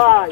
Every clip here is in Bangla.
ভাই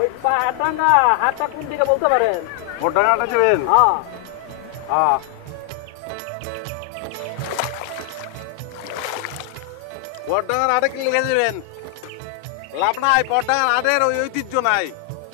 ওই পাহাড়ডাঙ্গা হাটটা কোন দিকে বলতে পারেন? পটডাঙ্গাটা যাবেন? হ্যাঁ হ্যাঁ পটডাঙ্গার হাটে কি লিখে যাবেন? লাভ নাই, পটডাঙ্গার হাটের ওই ঐতিহ্য নাই,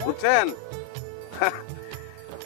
বুঝছেন?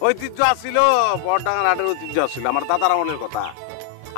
ঐতিহ্য আসছিল, পটডাঙ্গার হাটের ঐতিহ্য আসছিল আমার দাদার আমলের কথা।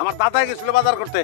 আমার দাদাই গেছিল বাজার করতে,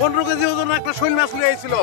15 কেজি ওজন একটা শৈল মাছ লিয়ে আইছিল।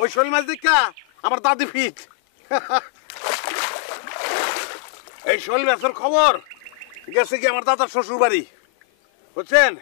ওই শৈল মাছ দেখা আমার দাদি ফিট। এই শৈল মাছের খবর গেছে কি আমার দাদার শ্বশুর বাড়ি, বুঝছেন?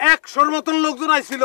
100-র মতন লোকজন আইছিল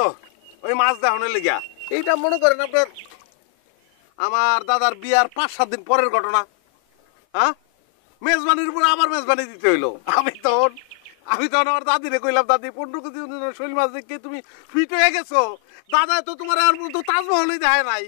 ওই মাছ দেখানোর লেগা। এইটা মনে করেন আপনার আমার দাদার বিয়ার 5-7 দিন পরের ঘটনা। হ্যাঁ, মেজবানির উপরে আবার মেজবানি দিতে হইলো। আমি তখন আমার দাদিরে কইলাম, দাদি 15 কেজি শৈল মাছ দেখে তুমি ফিট হয়ে গেছো। দাদা তো তোমার আর বলতো তাজমহলই দেখায় নাই।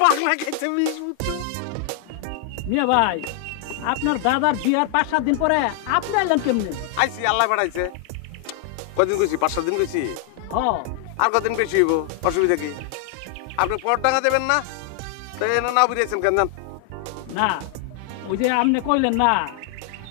পাগলা খাইছে বিষ। মিয়া ভাই আপনার দাদার বিয়ার 5-7 দিন পরে আপনি এলেন কেমনে? আইসি, আল্লাহ পাঠাইছে। কদিন গেছি? 5-7 দিন গেছি। আর কদিন বেশি হইব, অসুবিধা কি? আপনি পটডাঙ্গা দেবেন না? তাই না বেরিয়েছেন কেন? না ওই যে আপনি কইলেন না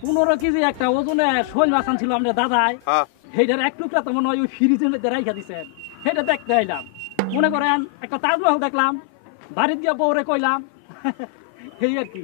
15 কেজি একটা ওজনে শৈল মাছ আনছিল আপনার দাদাই, সেইটার এক টুকরা তো মনে হয় ওই ফ্রিজের মধ্যে রাইখা দিছেন। সেটা দেখতে আইলাম, মনে করেন একটা তাজমহল দেখলাম, বাড়িতে গিয়ে বউরে কইলাম। এই আর কি।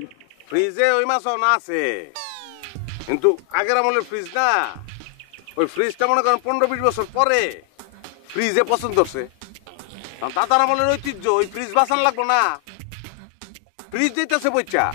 ফ্রিজে ওই মাছও না আছে, কিন্তু আগের আমলের ফ্রিজ না। ওই ফ্রিজটা মনে করেন 15-20 বছর পরে ফ্রিজে পছন্দ করছে। দাদার আমলের ঐতিহ্য, ওই ফ্রিজ বাঁচান লাগবো না। ফ্রিজ যেতেছে বইচা,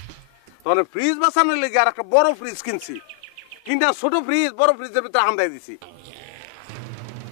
তখন ফ্রিজ বাঁচানোর লেগে আর একটা বড় ফ্রিজ কিনছি। কিনা ছোট ফ্রিজ বড় ফ্রিজের ভিতরে হান্দাই দিছি।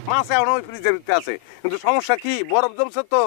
মাছ এখন ওই ফ্রিজের ভিতরে আছে, কিন্তু সমস্যা কি, বরফ জমছে তো,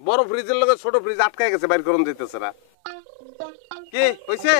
বড় ফ্রিজের লগে ছোট ফ্রিজ আটকায় গেছে, বাইর করুন যেতেছে না। কি হয়েছে?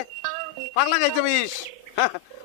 পাগলা খাইছে বিষ।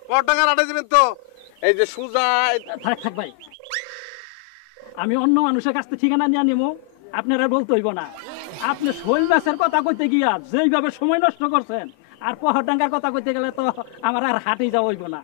পটডাঙ্গার হাটে যাবেন তো? এই যে সুজা। থাক ভাই, আমি অন্য মানুষের কাছ থেকে ঠিকানা নিয়ে নিবো, আপনারা বলতে হইব না। আপনি শৈল মাছের কথা কইতে গিয়া যেইভাবে সময় নষ্ট করছেন, আর পটডাঙ্গার কথা কইতে গেলে তো আমার আর হাটেই যাওয়া হইব না।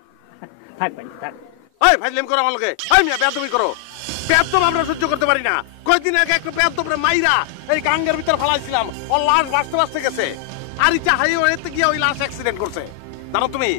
থাক ভাই থাক। ওই ফাইজলামি করো আমার লগে, ওই মিয়া বেয়াদবি করো। বেয়াদব আমরা সহ্য করতে পারি না। কয়েকদিন আগে একটা বেয়াদবরে মাইরা এই গাঙ্গের ভিতর ফেলাইছিলাম, ওর লাশ ভাসতে ভাসতে গেছে। আর ইচ্ছা হাইওয়েতে গিয়ে ওই লাশ অ্যাক্সিডেন্ট করছে, জানো তুমি?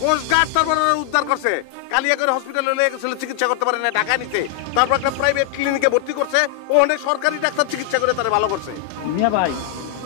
কোস্টগার্ড তারপরে উদ্ধার করছে, কালিয়াকৈর হসপিটালে নিয়ে গেছিল, চিকিৎসা করতে পারে না, ঢাকায় নিতে। তারপর একটা প্রাইভেট ক্লিনিকে ভর্তি করছে, ওখানে সরকারি ডাক্তার চিকিৎসা করে তারা ভালো করছে। মিয়া ভাই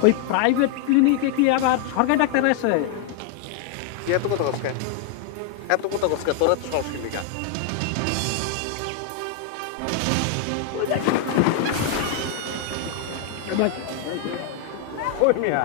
ওই প্রাইভেট ক্লিনিকে কি আবার সরকারি ডাক্তার আছে? এত কথা কসকে, এত কথা কসকে, তোর এত সাহস কিলিকা? ওই মিয়া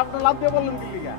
আপনার লাভ দিয়ে বললেন কিলিকা?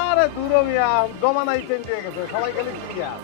আরে দূর মিয়া, জমানাই চেঞ্জ হয়ে গেছে, সবাই খালি ক্লিয়ার।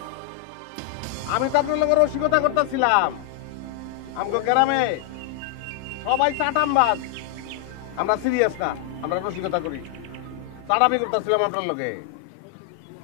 আমি তো আপনার লোকের রসিকতা করতেছিলাম। আমগো গ্রামে সবাই চাটামবাজ, আমরা সিরিয়াস না, আমরা রসিকতা করি। চাটামি করতেছিলাম আপনার লোকে,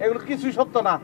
এগুলো কিছুই সত্য না।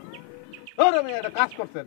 ওরে মিয়া এটা কাজ করছেন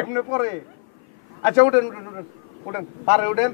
এমনি পরে। আচ্ছা উঠেন উঠেন উঠেন উঠেন, পারে উঠেন।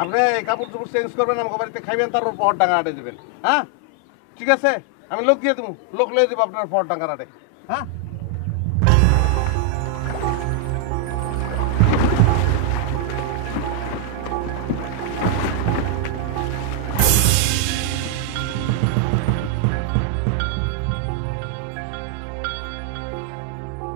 আপনি কাপড় চোপড় চেঞ্জ করবেন, আমাকে বাড়িতে খাইবেন, তারপর পটডাঙ্গা হাটে দেবেন। হ্যাঁ ঠিক আছে, আমি লোক দিয়ে দেবো, লোক লয়ে দেবো আপনার পটডাঙ্গা হাটে। হ্যাঁ